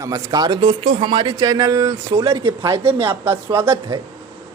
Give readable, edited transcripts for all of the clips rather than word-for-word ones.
नमस्कार दोस्तों, हमारे चैनल सोलर के फ़ायदे में आपका स्वागत है।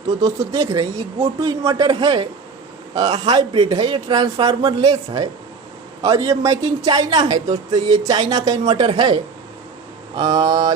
तो दोस्तों देख रहे हैं ये गोटू इन्वर्टर है, हाइब्रिड है, ये ट्रांसफार्मर लेस है और ये मेकिंग चाइना है। दोस्तों ये चाइना का इन्वर्टर है,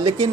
लेकिन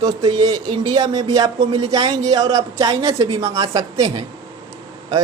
दोस्तों ये इंडिया में भी आपको मिल जाएंगे और आप चाइना से भी मंगा सकते हैं।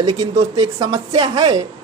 लेकिन दोस्तों एक समस्या है,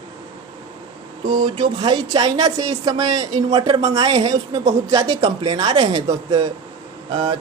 तो जो भाई चाइना से इस समय इन्वर्टर मंगाए हैं उसमें बहुत ज़्यादा कंप्लेन आ रहे हैं। दोस्त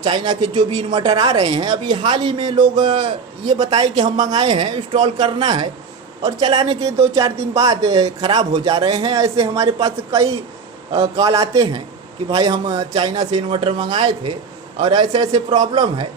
चाइना के जो भी इन्वर्टर आ रहे हैं, अभी हाल ही में लोग ये बताए कि हम मंगाए हैं, इंस्टॉल करना है और चलाने के 2-4 दिन बाद ख़राब हो जा रहे हैं। ऐसे हमारे पास कई कॉल आते हैं कि भाई हम चाइना से इन्वर्टर मंगाए थे और ऐसे ऐसे प्रॉब्लम है,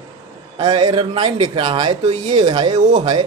एरर 9 लिख रहा है, तो ये है वो है,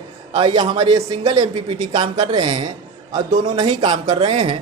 या हमारे सिंगल एमपीपीटी काम कर रहे हैं और दोनों नहीं काम कर रहे हैं।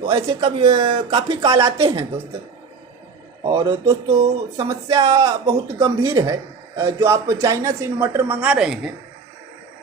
तो ऐसे कभी काफ़ी कॉल आते हैं दोस्त। और दोस्तों समस्या बहुत गंभीर है, जो आप चाइना से इन्वर्टर मंगा रहे हैं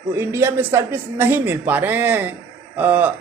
तो इंडिया में सर्विस नहीं मिल पा रहे हैं।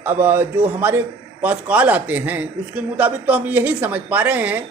अब जो हमारे पास कॉल आते हैं उसके मुताबिक तो हम यही समझ पा रहे हैं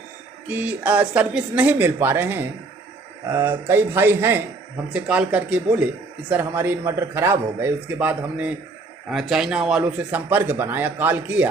कि सर्विस नहीं मिल पा रहे हैं। कई भाई हैं हमसे कॉल करके बोले कि सर हमारे इन्वर्टर ख़राब हो गए। उसके बाद हमने चाइना वालों से संपर्क बनाया, कॉल किया,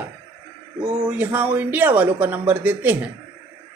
तो यहाँ वो इंडिया वालों का नंबर देते हैं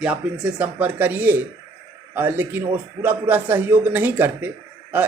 कि आप इनसे संपर्क करिए, लेकिन वो पूरा सहयोग नहीं करते,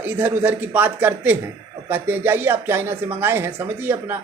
इधर उधर की बात करते हैं और कहते हैं जाइए आप चाइना से मंगाए हैं, समझिए अपना,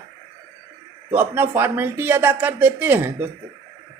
तो अपना फॉर्मेलिटी अदा कर देते हैं। दोस्तों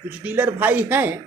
कुछ डीलर भाई हैं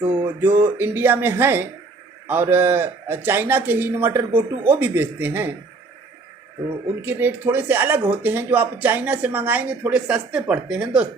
तो जो इंडिया में हैं और चाइना के ही इन्वर्टर गोटू वो भी बेचते हैं, तो उनके रेट थोड़े से अलग होते हैं। जो आप चाइना से मंगाएंगे थोड़े सस्ते पड़ते हैं दोस्त,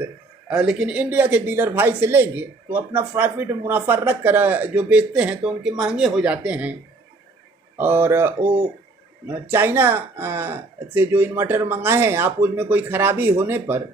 लेकिन इंडिया के डीलर भाई से लेंगे तो अपना प्रॉफिट मुनाफा रख कर जो बेचते हैं तो उनके महंगे हो जाते हैं। और वो चाइना से जो इन्वर्टर मंगाए हैं आप, उसमें कोई ख़राबी होने पर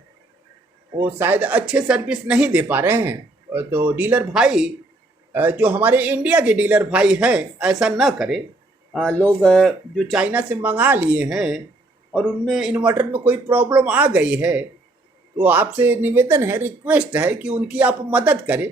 वो शायद अच्छे सर्विस नहीं दे पा रहे हैं। तो डीलर भाई जो हमारे इंडिया के डीलर भाई हैं ऐसा ना करें। लोग जो चाइना से मंगा लिए हैं और उनमें इन्वर्टर में कोई प्रॉब्लम आ गई है, तो आपसे निवेदन है, रिक्वेस्ट है कि उनकी आप मदद करें।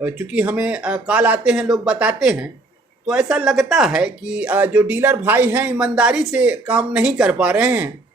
चूँकि हमें कॉल आते हैं, लोग बताते हैं, तो ऐसा लगता है कि जो डीलर भाई हैं ईमानदारी से काम नहीं कर पा रहे हैं।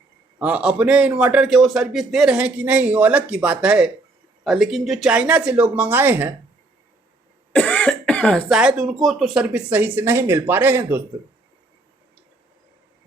अपने इन्वर्टर के वो सर्विस दे रहे हैं कि नहीं वो अलग की बात है, लेकिन जो चाइना से लोग मंगाए हैं शायद उनको तो सर्विस सही से नहीं मिल पा रहे हैं दोस्तों।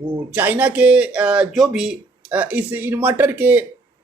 वो चाइना के जो भी इस इन्वर्टर के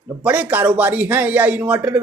बड़े कारोबारी हैं या इन्वर्टर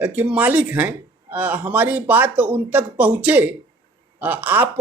के मालिक हैं, हमारी बात उन तक पहुँचे। आप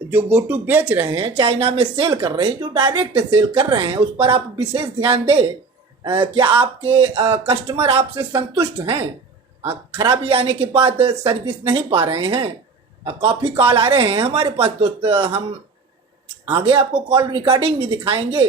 जो गोटू बेच रहे हैं, चाइना में सेल कर रहे हैं, जो डायरेक्ट सेल कर रहे हैं, उस पर आप विशेष ध्यान दें। क्या आपके कस्टमर आपसे संतुष्ट हैं? खराबी आने के बाद सर्विस नहीं पा रहे हैं? काफ़ी कॉल आ रहे हैं हमारे पास दोस्त, हम आगे आपको कॉल रिकॉर्डिंग भी दिखाएंगे।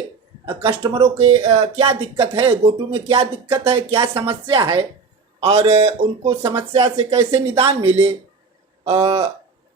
कस्टमरों के क्या दिक्कत है, गोटू में क्या दिक्कत है, क्या समस्या है और उनको समस्या से कैसे निदान मिले।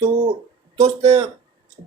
तो दोस्त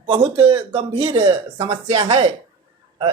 बहुत गंभीर समस्या है।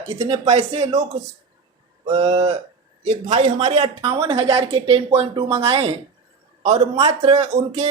इतने पैसे लोग, एक भाई हमारे 58,000 के 10.2 मंगाए और मात्र उनके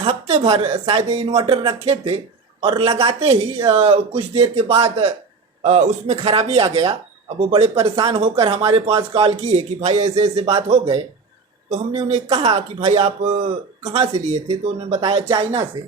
हफ्ते भर शायद इन्वर्टर रखे थे और लगाते ही कुछ देर के बाद उसमें खराबी आ गया। अब वो बड़े परेशान होकर हमारे पास कॉल किए कि भाई ऐसे ऐसे बात हो गए। तो हमने उन्हें कहा कि भाई आप कहाँ से लिए थे, तो उन्होंने बताया चाइना से।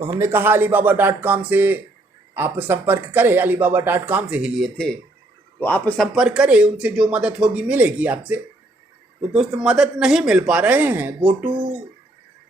तो हमने कहा alibaba.com से आप संपर्क करें, alibaba.com से ही लिए थे, तो आप संपर्क करें, उनसे जो मदद होगी मिलेगी आपसे। तो दोस्त मदद नहीं मिल पा रहे हैं। गोटू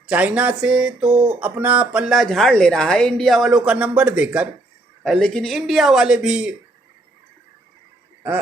चाइना से तो अपना पल्ला झाड़ ले रहा है इंडिया वालों का नंबर देकर, लेकिन इंडिया वाले भी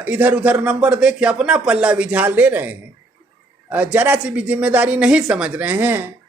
इधर उधर नंबर दे के अपना पल्ला भी झाड़ ले रहे हैं। जरा सी भी जिम्मेदारी नहीं समझ रहे हैं,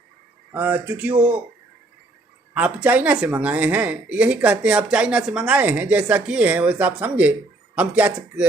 क्योंकि वो आप चाइना से मंगाए हैं, यही कहते हैं आप चाइना से मंगाए हैं, जैसा किए हैं वैसा आप समझे, हम क्या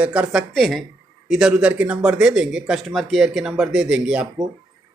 कर सकते हैं। इधर उधर के नंबर दे देंगे, कस्टमर केयर के नंबर दे देंगे आपको,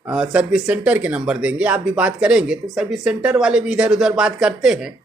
सर्विस सेंटर के नंबर देंगे, आप भी बात करेंगे तो सर्विस सेंटर वाले भी इधर उधर बात करते हैं।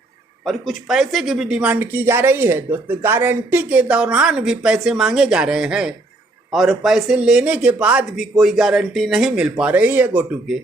और कुछ पैसे की भी डिमांड की जा रही है दोस्त, गारंटी के दौरान भी पैसे मांगे जा रहे हैं और पैसे लेने के बाद भी कोई गारंटी नहीं मिल पा रही है गोटू के।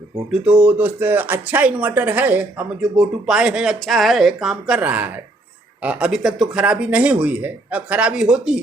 तो गोटू तो दोस्त अच्छा इन्वर्टर है, हम जो गोटू पाए हैं अच्छा है, काम कर रहा है। अभी तक तो खराबी नहीं हुई है। खराबी होती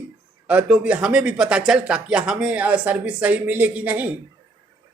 तो भी हमें भी पता चलता कि हमें सर्विस सही मिले कि नहीं।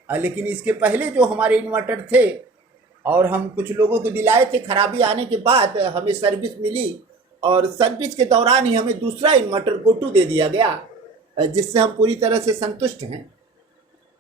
लेकिन इसके पहले जो हमारे इन्वर्टर थे और हम कुछ लोगों को दिलाए थे, खराबी आने के बाद हमें सर्विस मिली और सर्विस के दौरान ही हमें दूसरा इन्वर्टर गोटू दे दिया गया, जिससे हम पूरी तरह से संतुष्ट हैं।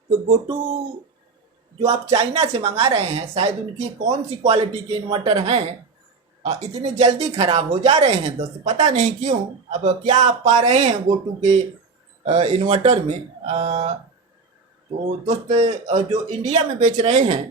तो गोटू जो आप चाइना से मंगा रहे हैं, शायद उनकी कौन सी क्वालिटी के इन्वर्टर हैं, इतने जल्दी ख़राब हो जा रहे हैं दोस्त, पता नहीं क्यों। अब क्या आप पा रहे हैं गोटू के इन्वर्टर में। तो दोस्त जो इंडिया में बेच रहे हैं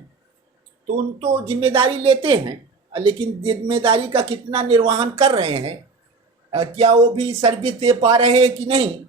तो उन तो जिम्मेदारी लेते हैं, लेकिन जिम्मेदारी का कितना निर्वहन कर रहे हैं, क्या वो भी सर्विस दे पा रहे हैं कि नहीं।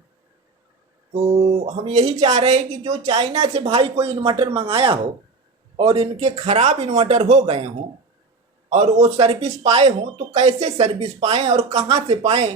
तो हम यही चाह रहे हैं कि जो चाइना से भाई कोई इन्वर्टर मंगाया हो और इनके ख़राब इन्वर्टर हो गए हों और वो सर्विस पाए हों, तो कैसे सर्विस पाएँ और कहाँ से पाएँ,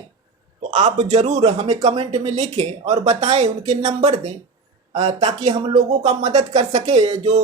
तो आप ज़रूर हमें कमेंट में लिखें और बताएं, उनके नंबर दें, ताकि हम लोगों का मदद कर सके जो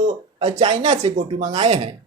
चाइना से गोटू मंगाए हैं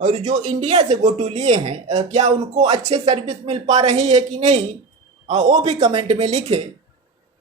और जो इंडिया से गोटू लिए हैं, क्या उनको अच्छे सर्विस मिल पा रही है कि नहीं, वो भी कमेंट में लिखें,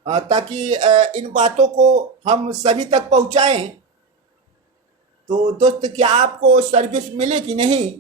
ताकि इन बातों को हम सभी तक पहुंचाएं। तो दोस्त क्या आपको सर्विस मिले कि नहीं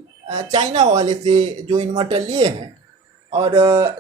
चाइना वाले से जो इन्वर्टर लिए हैं, और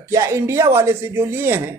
क्या इंडिया वाले से जो लिए हैं,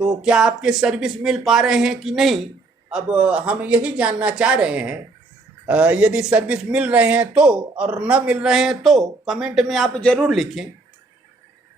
तो क्या आपके सर्विस मिल पा रहे हैं कि नहीं। अब हम यही जानना चाह रहे हैं। यदि सर्विस मिल रहे हैं तो, और न मिल रहे हैं तो कमेंट में आप ज़रूर लिखें।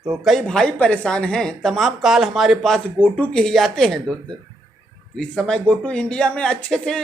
तो कई भाई परेशान हैं, तमाम कॉल हमारे पास गोटू के ही आते हैं दोस्त। तो इस समय गोटू इंडिया में अच्छे से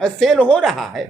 सेल हो रहा है।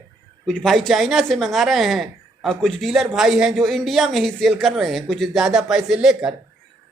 कुछ भाई चाइना से मंगा रहे हैं और कुछ डीलर भाई हैं जो इंडिया में ही सेल कर रहे हैं कुछ ज़्यादा पैसे लेकर।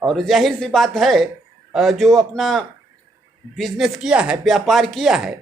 और जाहिर सी बात है, जो अपना बिजनेस किया है, व्यापार किया है,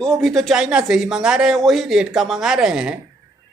तो वो भी तो चाइना से ही मंगा रहे हैं, वही रेट का मंगा रहे हैं,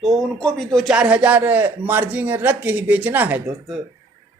तो उनको भी 2-4 हज़ार मार्जिन रख के ही बेचना है दोस्त।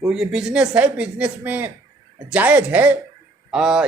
तो ये बिजनेस है, बिजनेस में जायज़ है।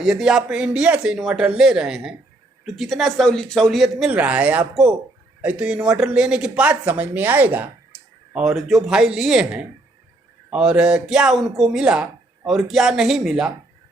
यदि आप इंडिया से इन्वर्टर ले रहे हैं तो कितना सहूलियत मिल रहा है आपको, तो इन्वर्टर लेने के बाद समझ में आएगा। और जो भाई लिए हैं और क्या उनको मिला और क्या नहीं मिला,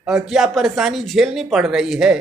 क्या परेशानी झेलनी पड़ रही है,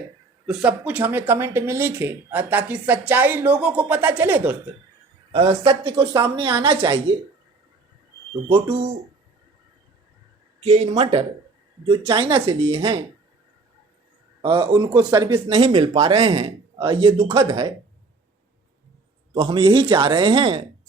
तो सब कुछ हमें कमेंट में लिखें, ताकि सच्चाई लोगों को पता चले दोस्त। सत्य को सामने आना चाहिए। तो गोटू के इन्वर्टर जो चाइना से लिए हैं, उनको सर्विस नहीं मिल पा रहे हैं, ये दुखद है। तो हम यही चाह रहे हैं,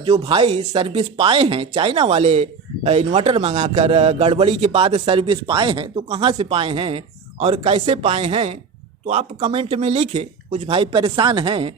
जो भाई सर्विस पाए हैं चाइना वाले इन्वर्टर मंगाकर, गड़बड़ी के बाद सर्विस पाए हैं, तो कहाँ से पाए हैं और कैसे पाए हैं, तो आप कमेंट में लिखें। कुछ भाई परेशान हैं,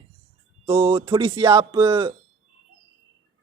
तो थोड़ी सी आप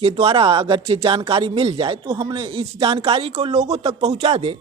के द्वारा अगर जानकारी मिल जाए तो हमने इस जानकारी को लोगों तक पहुंचा दें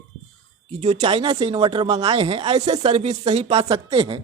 कि जो चाइना से इन्वर्टर मंगाए हैं ऐसे सर्विस सही पा सकते हैं।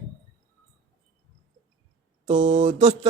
तो दोस्त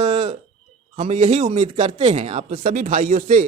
हम यही उम्मीद करते हैं आप सभी भाइयों से,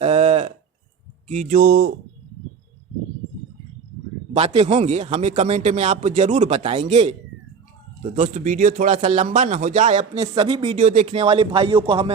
कि जो बातें होंगी हमें कमेंट में आप ज़रूर बताएंगे। तो दोस्त वीडियो थोड़ा सा लंबा ना हो जाए, अपने सभी वीडियो देखने वाले भाइयों को हम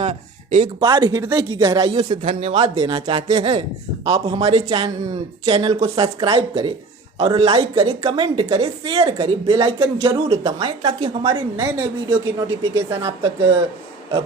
एक बार हृदय की गहराइयों से धन्यवाद देना चाहते हैं। आप हमारे चैनल को सब्सक्राइब करें और लाइक करें, कमेंट करें, शेयर करें, बेल आइकन जरूर दबाएं, ताकि हमारे नए नए वीडियो की नोटिफिकेशन आप तक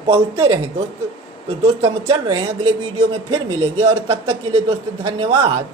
पहुंचते रहें दोस्त। तो दोस्त हम चल रहे हैं, अगले वीडियो में फिर मिलेंगे, और तब तक के लिए दोस्त धन्यवाद।